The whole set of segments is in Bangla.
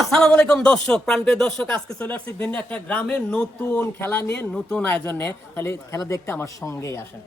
আসসালামু আলাইকুম দর্শক, প্রাণপ্রিয় দর্শক, আজকে চলে আসছি ভিন্ন একটা গ্রামের নতুন খেলা নিয়ে, নতুন আয়োজন নিয়ে। তাহলে খেলা দেখতে আমার সঙ্গেই আসেন।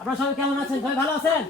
আপনারা সবাই কেমন আছেন? সবাই ভালো আছেন?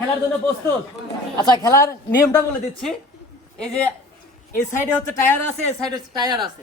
খেলার জন্য প্রস্তুত? আচ্ছা, খেলার নিয়মটা বলে দিচ্ছি। এই যে এই সাইডে হচ্ছে টায়ার আছে, এই সাইডে টায়ার আছে।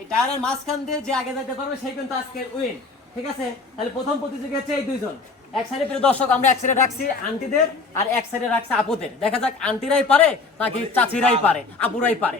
এই টায়ারের মাঝখান দিয়ে যে আগে যেতে পারবে সেই কিন্তু আজকের উইন। ঠিক আছে? তাহলে প্রথম প্রতিযোগী হচ্ছে এই দুইজন। এক সাইডে প্রিয় দর্শক, আমরা এক সাইডে রাখছি আন্টিদের আর এক সাইডে রাখছি আপুদের। দেখা যাক আন্টিরাই পারে নাকি চাচিরাই পারে, আপুরাই পারে।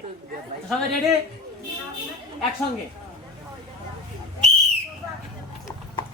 সবাই রেডি? একসঙ্গে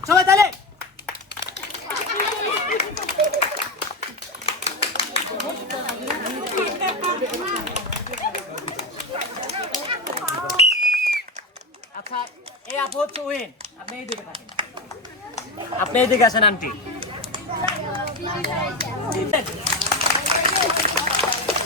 সবাই তাহলে। আচ্ছা, এই আপু হচ্ছে উইন। আপনি এই দিকে থাকেন, আপনি এই দিকে আসেন আন্টি।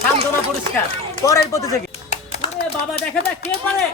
সান্ত্বনা পুরস্কার পরের প্রতিযোগী। বাবা, দেখা যাক কে পারে।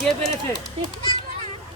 কে পেরেছে?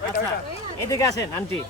আচ্ছা, এদিকে আসেন আন্টি।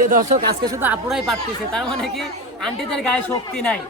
এই দর্শক, আজকে শুধু আপুরাই পারতেছে, তার মানে কি আন্টিদের গায়ে শক্তি নাই।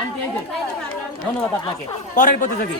আন্টি, এই যে ধন্যবাদ আপনাকে। পরের প্রতিযোগী।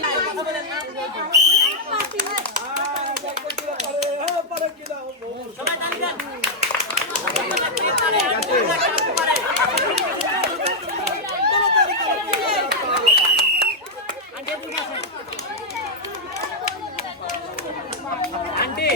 আন্টি,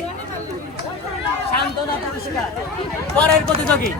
সান্ত্বনা পুরস্কার পরের প্রতিযোগী।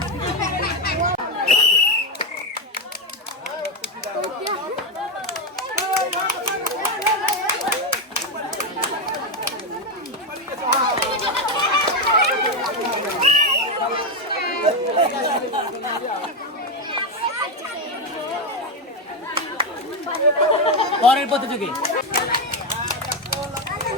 পরের প্রতিযোগী।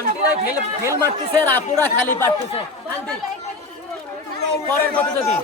আন্টিরাই ফেল মারতেছে আর আপুরা খালি পারতেছে। পরের প্রতিযোগী।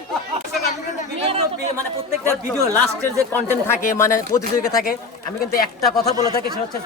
মানে প্রত্যেকটা ভিডিও লাস্টের যে কন্টেন্ট থাকে, মানে প্রতিযোগিতা থাকে, আমি কিন্তু একটা কথা বলে থাকি, সেটা হচ্ছে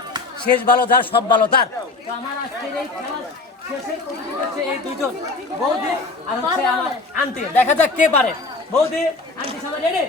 শেষ ভালো যার সব ভালো তার। তো আমার আজকের এই খেলার শেষের প্রতিযোগী হচ্ছে এই দুইজন, বৌদি আর হচ্ছে আমার আন্টি। দেখা যাক কে পারে। বৌদি, আন্টি, সবাই রেডি?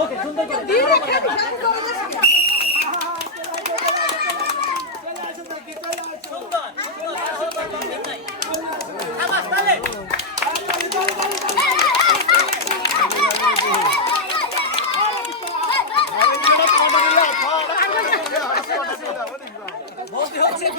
ওকে, সুন্দর করে।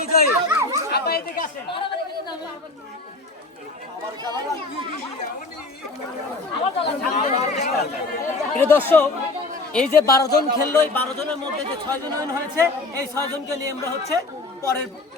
বিজয়ী আপা, এদিকে আসেন। দর্শক, এই যে 12 জন খেললো, এই 12 জনের মধ্যে যে 6 জন উইন হয়েছে, এই 6 জনকে নিয়ে আমরা হচ্ছে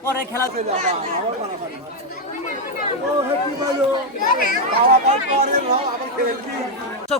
পরের খেলা চলে যাবো।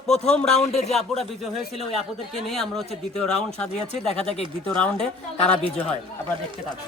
প্রথম রাউন্ডে যে আপুরা বিজয় হয়েছিল, ওই আপুদেরকে নিয়ে আমরা হচ্ছে দ্বিতীয় রাউন্ড সাজিয়েছি। দেখা যাক এই দ্বিতীয় রাউন্ডে কারা বিজয় হয়, আপনারা দেখতে থাকুন।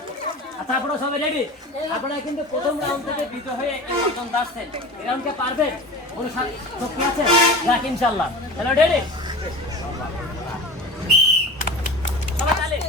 আচ্ছা, আপনারা সবাই রেডি? আপনারা কিন্তু প্রথম রাউন্ড থেকে বিজয় হয়ে এই পর্যন্ত আসছেন। এই রাউন্ডকে পারবেন? কোনো শক্তি আছে? যাক, ইনশাল্লাহ। Hello, ready? সবাই তালে।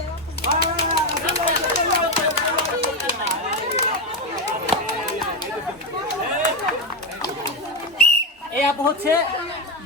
এই আপু হচ্ছে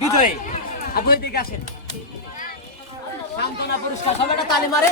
বিজয়ী। আপু, এদিকে আসেন। সান্ত্বনা পুরস্কার, সবাই একটা তালি মারে।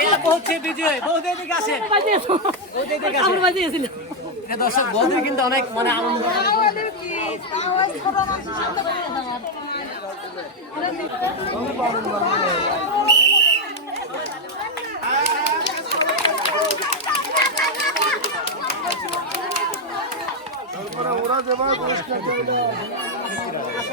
এই আপু হচ্ছে বিজয়ী। বৌদি, এদিকে আসেন। দর্শক, বৌদি কিন্তু অনেক মানে আনন্দ।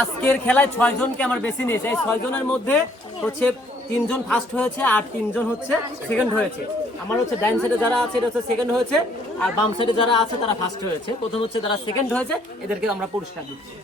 আজকের খেলায় 6 জনকে আমার বেছে নিয়েছে। এই 6 জনের মধ্যে হচ্ছে 3 জন ফার্স্ট হয়েছে আর 3 জন হচ্ছে সেকেন্ড হয়েছে। আমার হচ্ছে ডাইন সাইডে যারা আছে এটা হচ্ছে সেকেন্ড হয়েছে, আর বাম সাইডে যারা আছে তারা ফার্স্ট হয়েছে। প্রথম হচ্ছে যারা সেকেন্ড হয়েছে এদেরকে আমরা পুরস্কার দিচ্ছি।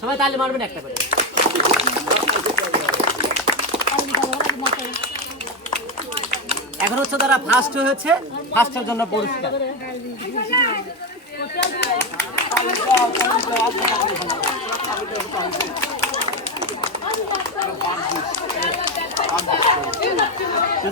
সবাই তালি মারবেন একটা করে। এখন হচ্ছে যারা ফার্স্ট হয়েছে, ফার্স্টের জন্য পুরস্কার।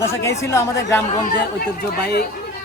দর্শক, এই ছিল আমাদের গ্রামগঞ্জে ঐতিহ্যবাহী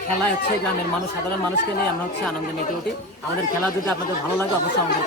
খেলা। হচ্ছে গ্রামের মানুষ, সাধারণ মানুষকে নিয়ে আমরা হচ্ছে আনন্দে মেতে উঠি। আমাদের খেলা যদি আপনাদের ভালো লাগে অবশ্যই আমাদের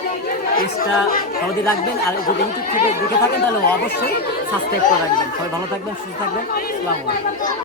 পেজটা সবাই রাখবেন, আর যদি ইউটিউব থেকে দেখে থাকেন তাহলে অবশ্যই সাবস্ক্রাইব করে রাখবেন। সবাই ভালো থাকবেন, সুস্থ থাকবেন। আসসালামু আলাইকুম।